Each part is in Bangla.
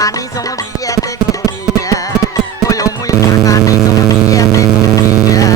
ভাঙানি জম বিয়েতে ঘুমিয়া ওই মুই ভাঙানি জম বিয়েতে ঘুমিয়া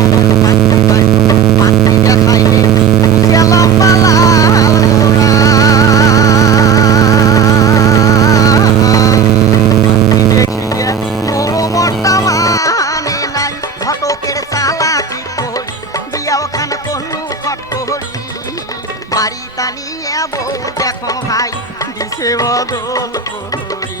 বাড়ি টানিয়ে বউ দেখো ভাই দিছে বদল করি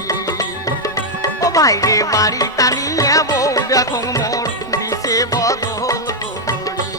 ও ভাই রে বাড়ি টানিয়ে বউ দেখো মোর দিছে বদল করি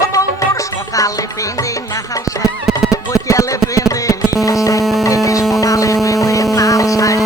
বউ মোর সকালে পেঁদে নাহাল সাই বৈকালে পেঁদে সকালে পেঁদে নাল সাই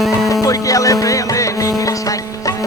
বৈকালে পেঁদে নীল সাই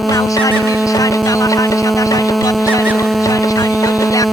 লাল শাড়ি নীল শাড়ি কালা শাড়ি সাদা শাড়ি কত শাড়ি হলুদ শাড়ি শাড়ি হতে দেখ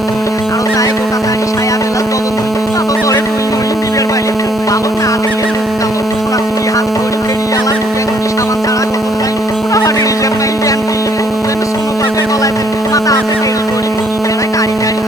আরো তাই গোটা শাড়ি সায়া দিলা তত ধরে তুই নিজের বাইরে খুব ভালো না দেখে কালো ছোড়া ছুরি হাত ধরে ফেরি আলা দেখি সামান ছাড়া কত নাই আমার নিজের নাই ব্যান্ডি প্রেম শুনো পাবে গলায় মাথা আছে ফেরি করি বেড়াই গাড়ি গাড়ি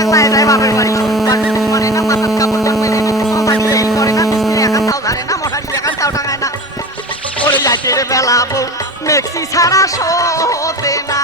একলাই যায় বাপের বাড়ি মানে না মাথার কাপড় জন্মে নেই মাঝে এই করে না মিস্ত্রি একা তাও ধরে না মশারি একা তাও টাঙায় না ওরে যাইতে রে বেলা বউ মেক্সি ছাড়া শোতে না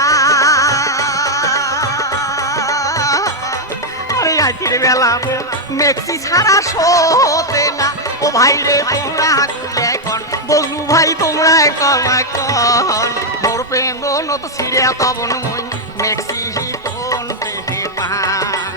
ওরে যাইতে রে বেলা বউ মেক্সি ছাড়া শোতে না ও ভাই রে তোমরা গুলে কন বজলু ভাই তোমরা কমায় কন মোর প্রেম নত ছিড়ে তবন মই মেক্সি কোন পেহে পা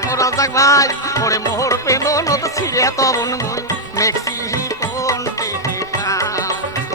ও রাজাক ভাই ওরে মোর প্রেম নত ছিড়ে তবন মই মেক্সি কোন পেহে পা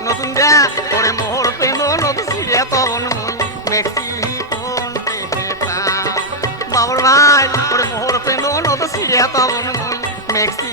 নতুন দে ওরে মোর প্রেম নত ছিড়ে তবন মই মেক্সি কোন পেহে পা বাবর ভাই ওরে মোর প্রেম নত ছিড়ে তবন মই মেক্সি